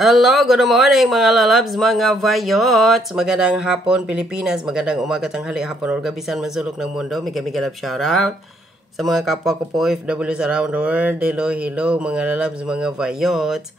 Hello, good morning mga lalabs, mga vayots. Magandang hapon Pilipinas, magandang umaga, tanghali, hapon or gabisan man sulok ng mundo. Miga love shoutout sa mga kapwa ko po OFWs around the world. Hello mga lalabs, mga vayots.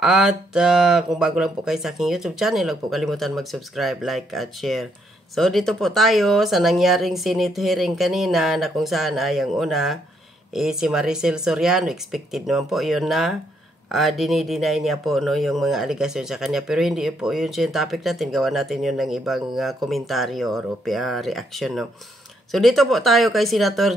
At kung bago lang po kayo sa aking YouTube channel, huwag po kalimutan mag-subscribe, like at share. So dito po tayo sa nangyaring Senate hearing kanina na kung saan ay ang una si Maricel Soriano. Expected naman po yun na dinideny niya po yung mga aligasyon sa kanya, pero hindi po yun yung topic natin. Gawa natin yun ng ibang komentaryo or reaction, no? So dito po tayo kay Senator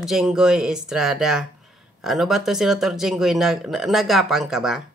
Jenggoy Estrada. Ano ba to, Senator Jenggoy? Nagapang ka ba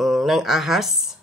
ng ahas?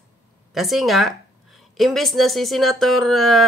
Kasi nga imbes na si Senator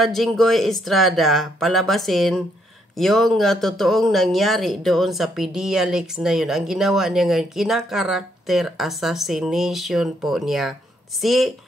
Jenggoy Estrada palabasin yung totoong nangyari doon sa PDEA-Leaks na yun, ang ginawa niya ngayon, kinakarakter assassination po niya si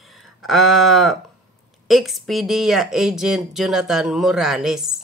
ex-PDEA agent Jonathan Morales.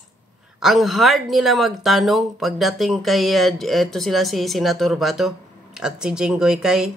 Ang hard nila magtanong pagdating kay ito sila si Senator Bato at si Jenggoy kay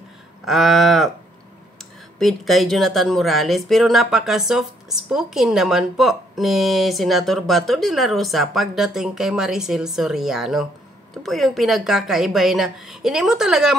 Jonathan Morales, pero napaka-soft-spoken naman po ni Senator Bato de la Rosa pagdating kay Maricel Soriano. Ito po yung pinagkakaiba na hindi mo talaga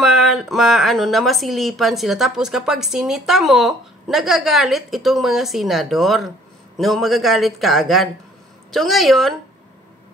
na masilipan sila. Tapos kapag sinita mo, nagagalit itong mga senador. No, magagalit ka agad. So ngayon,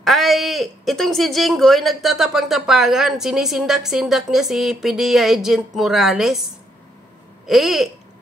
ay itong si Jenggoy nagtatapang-tapangan, sinisindak-sindak niya si PDEA agent Morales.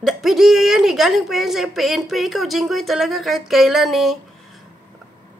PDEA yan galing pa yan sa PNP. Ikaw, Jenggoy, talaga kahit kailan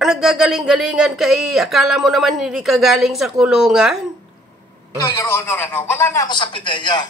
naggagaling-galingan ka akala mo naman hindi ka galing sa kulungan? Your Honor, wala na ako sa PDEA.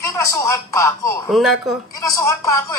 Kinasuhan pa ako. Nako. Kinasuhan pa ako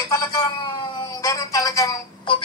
meron talagang kung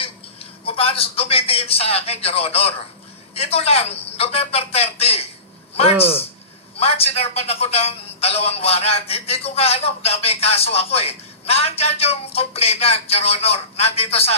paano dumidiin sa akin, Your Honor. Ito lang, November 30, March, sinarman ako ng 2 warrant. Hindi ko nga alam na may kaso ako Nandiyan yung complainant, Your Honor, nandito sa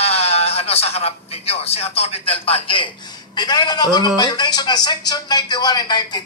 harap ninyo, si Atty. Del Valle. Pinailan ako ng violation ng Section 91 and 92.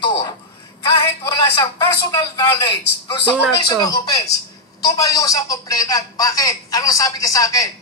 Kahit wala siyang personal knowledge doon sa commission of offense, tumayo sa complainant. Bakit? Ano sabi niya sa akin?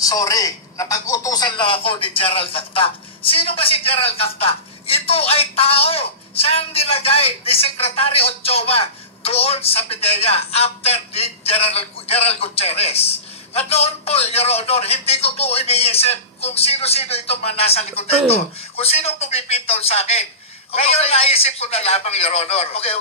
Sorry, napag-utusan lang ako ni Gerald Cactac. Sino ba si Gerald Cactac? Ito ay tao. Siyang nilagay ni Secretary Ochoa doon sa PDEA after ni Gerald Gutierrez. At noon po, Your Honor, hindi ko po iniisip kung sino-sino ito man nasa likod na ito. Kung sino pumipintaw sa akin. Ngayon, naisip ko na lamang, Your Honor. Okay.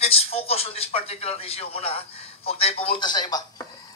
Let's focus on this particular issue muna. Huwag tayo pumunta sa iba.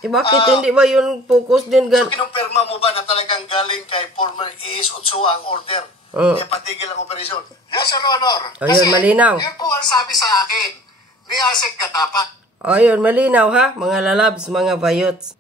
Bakit hindi ba yung focus din? So, kinumpirma mo ba na talagang galing kay former AS Ochoa ang order? Hindi patigil ang operasyon? Yes, Your Honor. Ayun, malinaw. Yun po ang sabi sa akin ni Asek Gatapa. Ayun, malinaw ha, mga lalabs, mga vayots.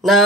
Na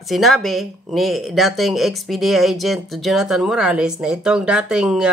sinabi ni dating ex-PDEA agent Jonathan Morales na itong dating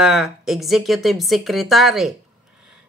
executive secretary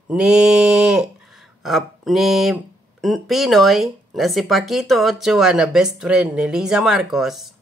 ni Pinoy na si Paquito Ochoa na best friend ni Liza Marcos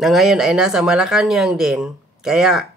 na ngayon ay nasa Malacanang din. Kaya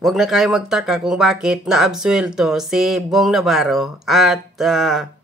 wag na kayo magtaka kung bakit naabsuelto si Bong Navarro at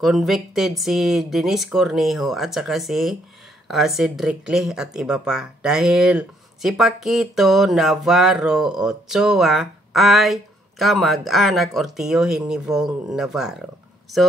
convicted si Denise Cornejo at saka si Cedric Lee at iba pa. Dahil si Paquito Navarro Ochoa ay kamag-anak or tiyohin ni Bong Navarro. So,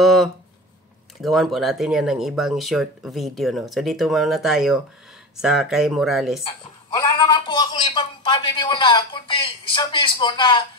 gawan po natin yan ng ibang short video, no? So, dito muna tayo sa kay Morales. Wala naman po akong ibang paniniwala, kundi siya mismo na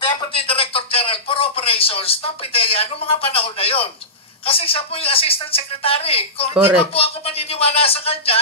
Deputy Director General for Operations ng PDEA noong mga panahon na yon. Kasi siya po yung Assistant Secretary. Kung hindi pa po ako maniniwala sa kanya,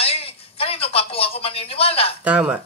kanino pa po ako maniniwala? Tama.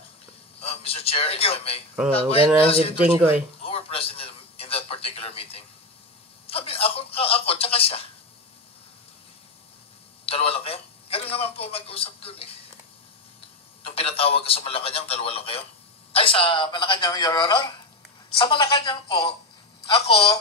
Mr. Chair, if I may. Ganun si Jenggoy. Who were present in that particular meeting? Ako, tsaka siya. Dalawa lang kayo? Ganun naman po mag-usap dun Nung pinatawag ka sa Malacanang, dalawa lang kayo? Ay, sa Malacanang, Your Honor? Sa Malacanang po, ako,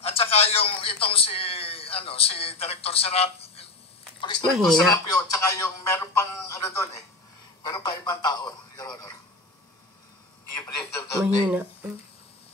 at saka itong si Director Police Director Serapio, at saka yung meron pang doon meron pa ibang tao, Your Honor. You briefed them that day?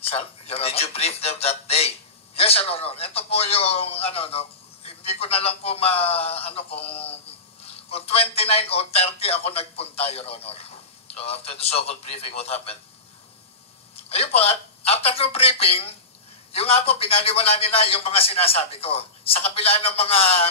Sir, Your Honor? Did you brief them that day? Yes, Your Honor. Ito po yung, hindi ko na lang po kung 29 o 30 ako nagpunta, Your Honor. So after the so-called briefing, what happened? Ayun po, at after the briefing, yung nga po, pinaliwala nila yung mga sinasabi ko. Sa kabila ng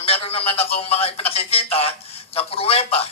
meron naman akong mga ipinakikita na pruweba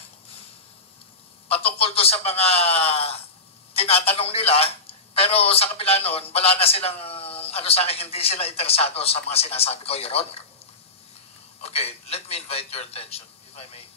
patungkol doon sa mga tinatanong nila, pero sa kabila noon, wala na silang, sa akin, hindi sila interesado sa mga sinasabi ko, Your Honor. Okay, let me invite your attention, if I may,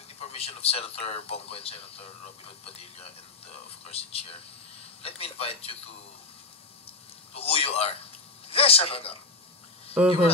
with the permission of Senator Bongo and Senator Robin Hood Padilla and of course the Chair. Let me invite you to who you are. Yes, Your Honor.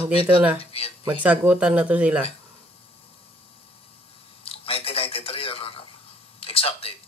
Dito na. Magsagutan na to sila. 1993, Your Honor. Exact date.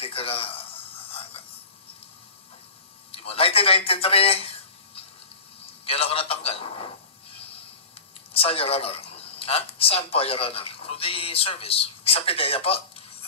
Hindi ko na... Di mo alam. 1993, Kailan ka natanggal? saan, Your Honor? Ha? Saan po, Your Honor? From the service. Sa PIDEA po?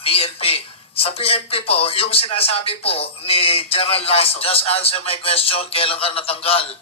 PNP. Sa PNP po, yung sinasabi po ni Gerald Lasso. Just answer my question. Kailan ka natanggal?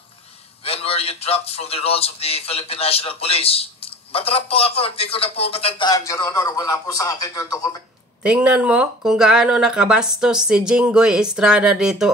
When were you dropped from the rolls of the Philippine National Police? Matrap po ako, hindi ko na po matandaan, Your Honor. Wala po sa akin yung dokumento. Tingnan mo kung gaano nakabastos si Jinggoy Estrada dito.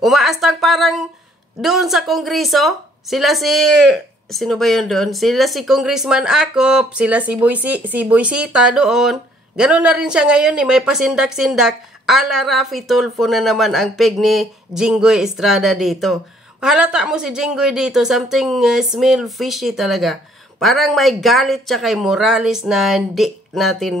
Umaastang parang doon sa Kongreso. Sino ba yun doon? Sila si Congressman Acop, sila si Boysita doon. Ganon na rin siya ngayon may pasindak-sindak. Ala Rafi Tulfo na naman ang peg ni Jinggoy Estrada dito. Halata mo si Jinggoy dito, something smell fishy talaga. Parang may galit siya kay Morales na hindi natin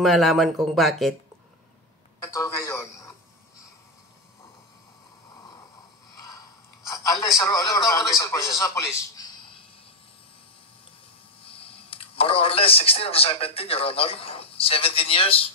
malaman kung bakit. Ito ngayon. Unless, Your Honor, Ano ka nagservisyo sa police? more or less 16 or 17, Your Honor. 17 years?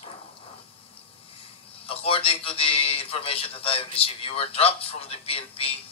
According to the information that I have received, you were dropped from the PNP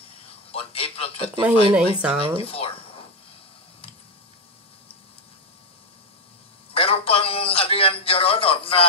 on April 25, Ba't mahina yung sound? 1994. Meron pang yan, Your Honor, na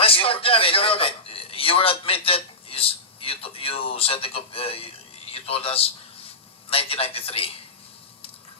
restored yan, Your Honor. You were admitted, you said you told us 1993.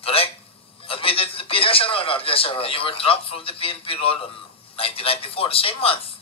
Correct? Admitted to the PNP. Yes, Your Honor. Yes, Your Honor. You were dropped from the PNP role on 1994, the same month.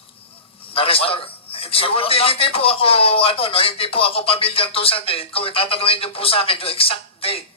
Na-restore. What? Hindi po ako, hindi po ako pamilyar to sa date. Kung itatanungin niyo po sa akin yung exact date,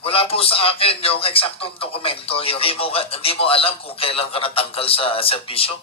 wala po sa akin yung eksaktong dokumento, Your Honor. Hindi mo alam kung kailan ka natanggal sa serbisyo?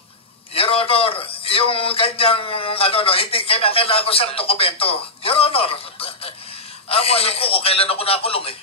Your Honor, yung ganyang, hindi kailangan ko sa dokumento. Your Honor. Alam ko kung kailan ako nakulong eh.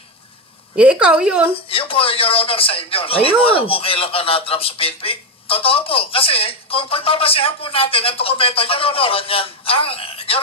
Ikaw yun. Yun po, Your Honor, sa inyo. Ayun. Alam ko kailan ka na-drop sa PNP? Totoo po. Kasi kung pagbabasihan po natin ang dokumento, Your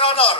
Honor,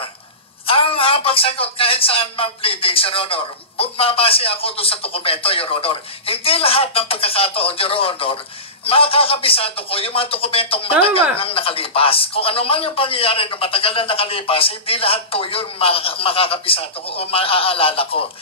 ang pagsagot kahit saan mang pleading, Your Honor, mabase ako doon sa dokumento, Your Honor. Hindi lahat ng pagkakataon, Your Honor, makakabisado ko yung mga dokumentong matagal nang nakalipas. Kung ano man yung pangyayari ng matagal na nakalipas, hindi lahat po yun makakabisado ko o maaalala ko.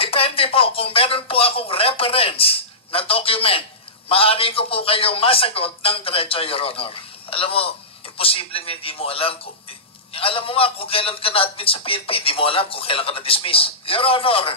Depende po, kung meron po akong reference na document, maaari ko po kayong masagot ng diretso, Your Honor. Alam mo, imposible hindi mo alam kung... Alam mo nga kung kailan ka na-admit sa PNP, hindi mo alam kung kailan ka na-dismiss. Your Honor,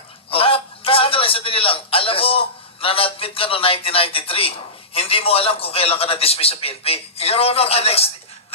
Sandali lang. Alam mo na na-admit ka noong 1993. Hindi mo alam kung kailan ka na-dismiss sa PNP. Your Honor,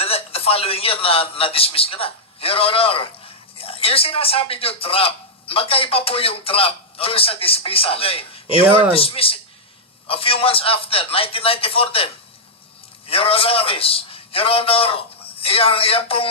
the following year na-dismiss ka na. Your Honor, yung sinasabi niyo drop, magkaiba po yung drop doon sa dismissal. Okay. You were Ayun. dismissed a few months after, 1994 then. Your Honor, yan pong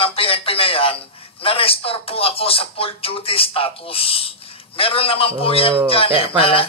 ng PNP na yan, na-restore po ako sa full duty status. Meron naman po yan dyan. Kaya pala.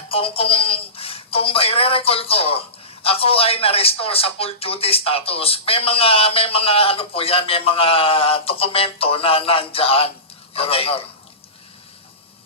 Kung i-recall ko, ako ay na-restore sa full duty status. May mga dokumento na nandiyan, Your Okay. Honor.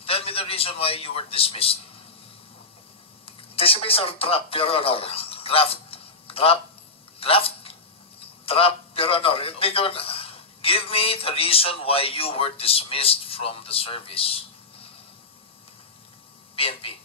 Tell me the reason why you were dismissed. Dismiss or drop, Your Honor? Draft, Your Honor. Hindi ko... give me the reason why you were dismissed from the service. PNP.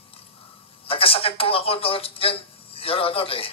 Nagkasakit po ako doon yan, Your Honor eh.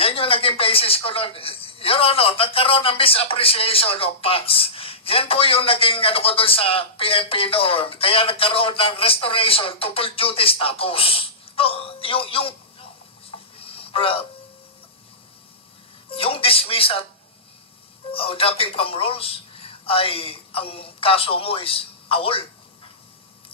Yan yung naging basis ko noon, Your Honor, nagkaroon ng misappreciation of facts. Yan po yung naging ano ko doon sa PNP noon. Kaya nagkaroon ng restoration to full duty status. So, yung dismissal o dropping from roles ay ang kaso mo is awol.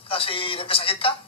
Kasi nagkasakit ka?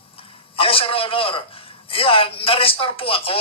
Yes, Your Honor. Yan, na-restore po ako.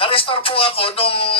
Na-restore po ako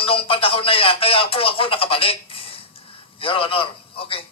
nung panahon na yan. Kaya po ako nakabalik. Your Honor. Okay.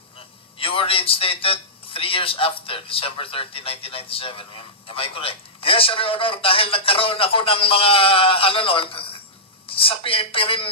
You were reinstated 3 years after, December 30, 1997. Am I correct? Yes, Your Honor. Dahil nagkaroon ako ng mga, ano noon, sa PNP rin,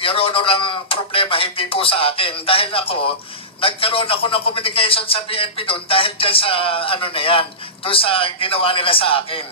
Your Honor, ang problema, hindi po sa akin. Dahil ako, nagkaroon ako ng communication sa PNP doon dahil dyan sa, ano na yan, doon sa ginawa nila sa akin.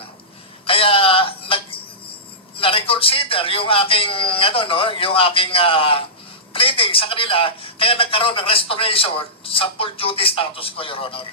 Kaya, na-reconsider yung aking, ano no, yung aking pleading sa kanila, kaya nagkaroon ng restoration sa full duty status ko, Your Honor.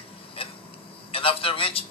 And after which,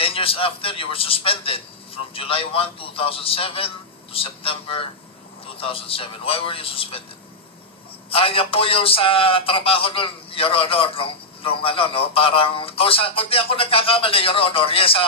10 years after, you were suspended from July 1, 2007 to September 2007. Why were you suspended? Yan po yung sa trabaho nun, Your Honor, nung ano, no, parang, kung di ako nagkakamali, Your Honor, yes,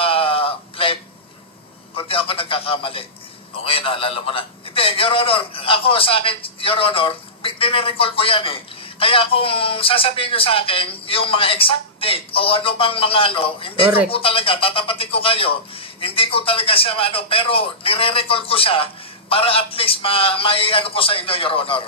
kung di ako nagkakamali. Okay, naalala mo na. Hindi, Your Honor, ako sa akin, Your Honor, dinirecall ko yan eh. Kaya kung sasabihin nyo sa akin, yung mga exact date o ano bang mga ano, hindi Correct. ko po talaga, tatapatin ko kayo, hindi ko talaga siya ano, pero nire-recall ko siya para at least ano ko sa inyo, Your Honor.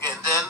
Okay, and then,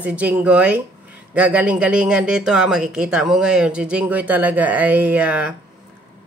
Si Jinggoy, gagaling-galingan dito ha, makikita mo ngayon. Si Jinggoy talaga ay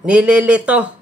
nililito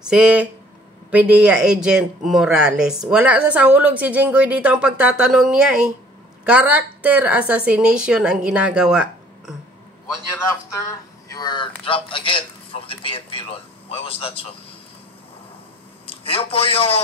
si PDEA Agent Morales. Wala sa hulog si Jinggoy dito ang pagtatanong niya eh. Character assassination ang ginagawa. 1 year after, you were dropped again from the PNP role. Why was that so? Yun po yung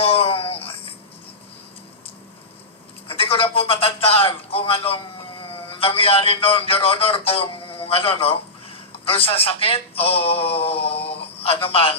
hindi ko na po matandaan kung anong nangyari noon, Your Honor, kung ano, no, doon sa sakit o ano man,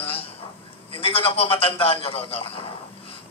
hindi ko na po matandaan, Your Honor.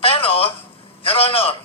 Pero, Your Honor,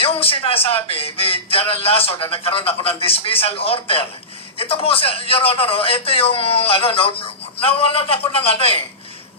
yung sinasabi ni General Lasso na nagkaroon ako ng dismissal order, ito po, Your Honor, ito yung, ano, no, nawalan ako ng ano eh,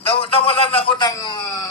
nawalan ako ng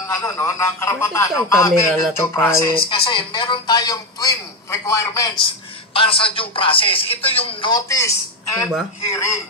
ano no, ng karapatan ng Camera na due to, process kasi meron tayong twin requirements para sa due process. Ito yung notice and Diba? hearing.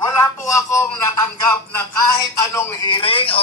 Wala po akong natanggap na kahit anong hearing o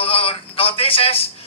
notices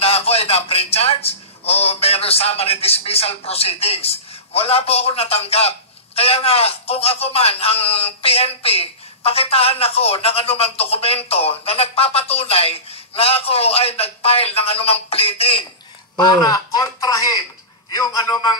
na ako ay na-pre-charge o meron summary dismissal proceedings. Wala po ako natanggap. Kaya nga, kung ako man ang PNP, pakitaan ako ng anumang dokumento na nagpapatunay na ako ay nag-file ng anumang pleading para kontrahin yung anumang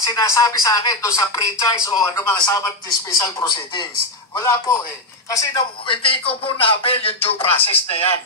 sinasabi sa akin doon sa pre-charge o anumang summary dismissal proceedings. Wala po eh. Kasi hindi ko po na-avail yung due process na yan.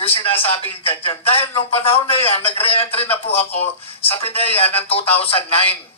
Yung sinasabing ganyan. Dahil nung panahon na yan, nag-re-entry na po ako sa PDEA ng 2009.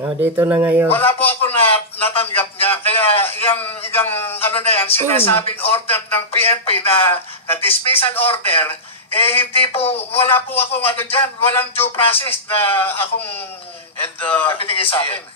Dito na ngayon. Wala po ako natanggap niya. Kaya yung ano na yan, sinasabing order ng PNP na dismissal order, eh hindi po, wala po akong ano dyan, walang due process na akong binigay sa akin.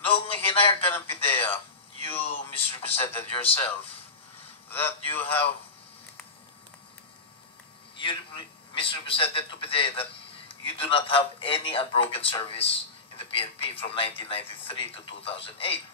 Nung hinire ka ng PDEA, you misrepresented yourself that you misrepresented to PDEA that you do not have any unbroken service the PNP from 1993 to 2008.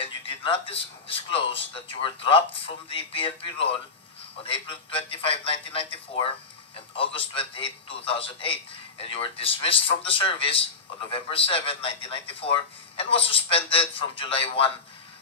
And you did not disclose that you were dropped from the PNP role on April 25, 1994 and August 28, 2008. And you were dismissed from the service on November 7, 1994 and was suspended from July 1,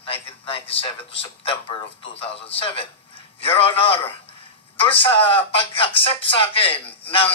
1997 to September of 2007. Your Honor, doon sa pag-accept sa akin ng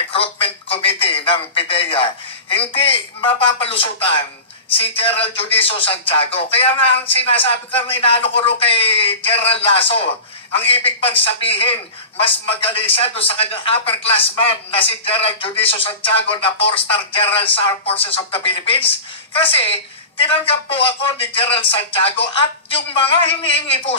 recruitment committee ng PDEA, hindi mapapalusutan si General Juniso Santiago. Kaya nga ang sinasabi ko, inaano ko rin kay General Lasso, ang ibig bang sabihin, mas magaling siya doon sa kanyang upperclassman na si General Juniso Santiago na 4-star General sa Armed Forces of the Philippines. Kasi tinanggap po ako ni General Santiago at yung mga hinihingi po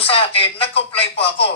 sa akin, nag-comply po ako.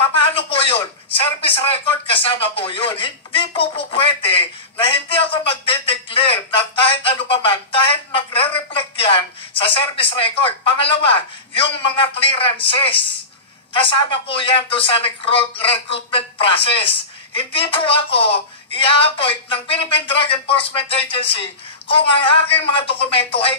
Paano po yun? Service record kasama po yun. Hindi po pwede na hindi ako magde-declare na kahit ano pa man dahil magre-reflect yan sa service record. Pangalawa, yung mga clearances. Kasama po yan doon sa recruitment process. Hindi po ako i-appoint ng Philippine Drug Enforcement Agency kung ang aking mga dokumento ay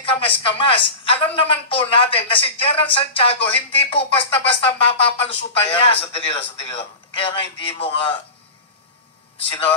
kamas-kamas. Alam naman po natin na si Gerald Santiago hindi po basta-basta mapapalusutan Kaya yan. sandali lang. Kaya nga hindi mo nga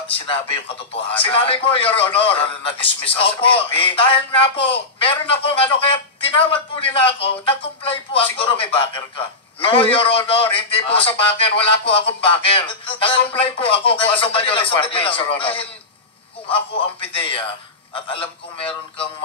sinabi yung katotohanan. Sinabi po, Your Honor. Na-dismiss ka sa Opo, PNP. dahil nga po, meron akong kaya tinawag po nila ako, nag-comply po ako. Siguro may backer ka. No, Your Honor, hindi po sa backer, wala po akong backer. Nag-comply po ako kung anong man yung requirements, Your Honor. Dahil kung ako ang PIDEA, at alam kong meron kang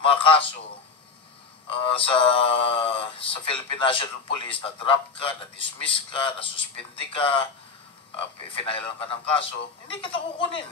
mga kaso sa Philippine National Police, na-drop ka, na-dismiss ka, na-suspindi ka, finailan ka ng kaso, hindi kita kukunin.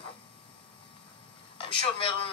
I'm sure meron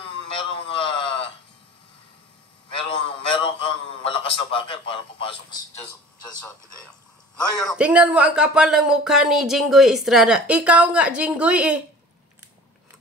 kang malakas na backer para pumasok dyan sa PIDEA. No, Your Honor. Tingnan mo ang kapal ng mukha ni Jinggoy Estrada. Ikaw nga, Jinggoy eh.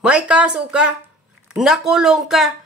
May kaso ka. Nakulong ka.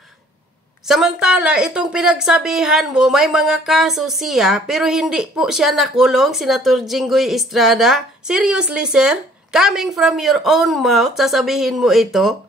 Samantala, itong pinagsabihan mo, may mga kaso siya, pero hindi po siya nakulong, Senator Jinggoy Estrada. Seriously, sir? Coming from your own mouth, sasabihin mo ito?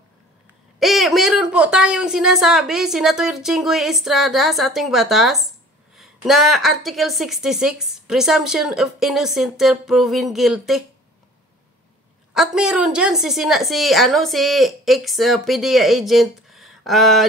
Meron po tayong sinasabi, Senator Jinggoy Estrada, sa ating batas, na Article 66, Presumption of Innocent till proven guilty. At meron dyan si ex-PDEA agent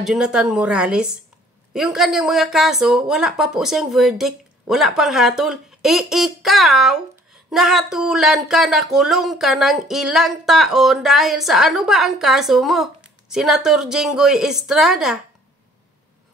Jonathan Morales. Yung kanyang mga kaso, wala pa po siyang verdict. Wala pang hatol. Ikaw, nahatulan ka, nakulong ka ng ilang taon dahil sa ano ba ang kaso mo? Senator Jinggoy Estrada.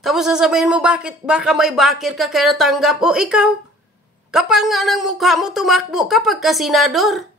Tapos sasabihin mo, baka may bakir ka kaya natanggap. O ikaw, kapag nga ng mukha mo, tumakbo kapag ka senador.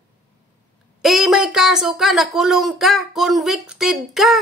May kaso ka, nakulong ka, convicted ka.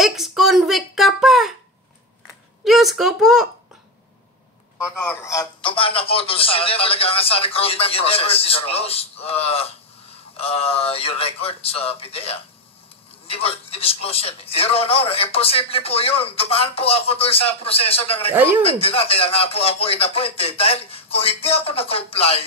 Ex-convict ka pa. Diyos ko po. Honor, at dumaan ako doon sa recruitment you process. never disclosed your record sa PIDEA. Hindi mo disclose yan eh. Your Honor, imposible po yun. Dumaan po ako doon sa proseso ng recruitment nila. Kaya nga po ako inappoint eh. Dahil kung hindi ako nag-comply,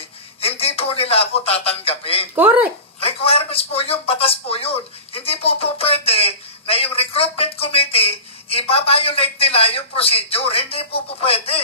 hindi po nila ako tatanggapin. Correct. Requirements po yun, batas po yun. Hindi po pwede na yung recruitment committee, ipabiolate nila yung procedure. Hindi po pwede.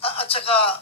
At saka,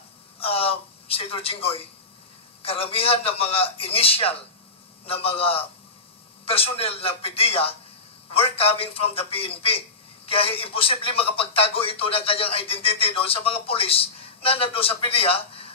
Senator Jinggoy, karamihan ng mga initial na mga personnel ng PIDEA were coming from the PNP. Kaya imposible makapagtago ito ng kanyang identity doon sa mga polis na nandun sa PIDEA.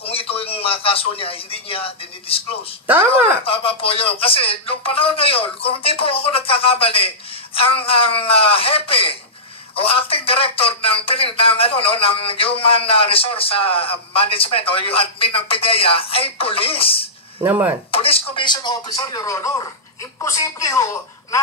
Kung ito yung mga kaso niya, hindi niya dinidisclose. Tama. Tama po yun. Kasi nung panahon na yun, kung hindi po ako nagkakamali, ang hepe o acting director ng Human Resource Management o yung admin ng PIDEA ay police. Naman. Police Commission Officer, Your Honor. Imposible ho na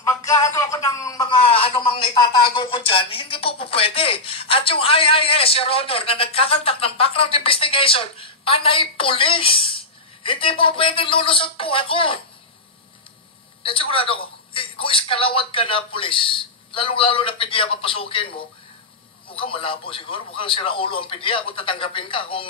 magkano ako ng mga anumang itatago ko dyan, hindi po pwede. At yung IIS, Your Honor, na nagkakantak ng background investigation, panay police. Hindi po pwede lulusot po ako. At sigurado ko, kung iskalawag ka na pulis, lalong-lalo na PIDEA papasukin mo, mukhang malabo siguro, mukhang siraulo ang PIDEA kung tatanggapin ka kung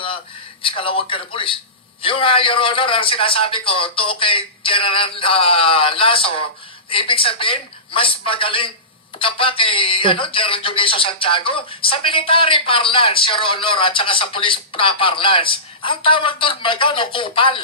iskalawag ka na pulis. Yung Your Honor, ang sinasabi ko to kay General Lasso, ibig sabihin, mas magaling ka pa kay General Dionisio Santiago sa military parlance, Your Honor, at saka sa police parlance. Ang tawag doon, magano, kupal.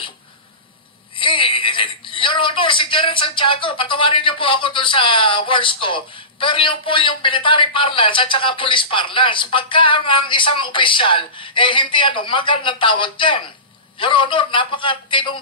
Your Honor, si General Santiago, patawarin niyo po ako doon sa words ko, pero yung po yung military parlance at saka police parlance, pagka ang isang opisyal, hindi magandang tawag dyan. Your Honor, napaka-tinong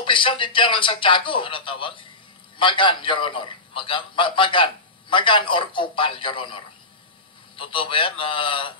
opisyal ni General Santiago. Ano tawag? Magan, Your Honor. Magan? Magan. Magan or kupal, Your Honor. Totoo ba yan,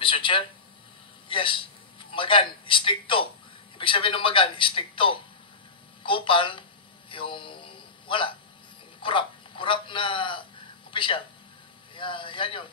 Mr. Chair? Yes, magan, stricto. Ibig sabihin ng magan, stricto. Kupal, yung wala. Kurap na opisyal. Yan yun.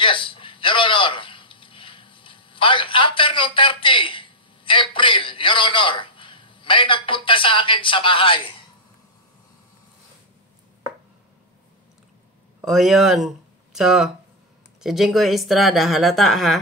Yes, Your Honor. After no 30 April namin sa bahay. O yun. So, si Jinggoy Estrada, halata ha?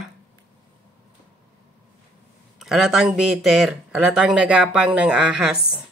Halatang bitter. Halatang nagapang ng ahas.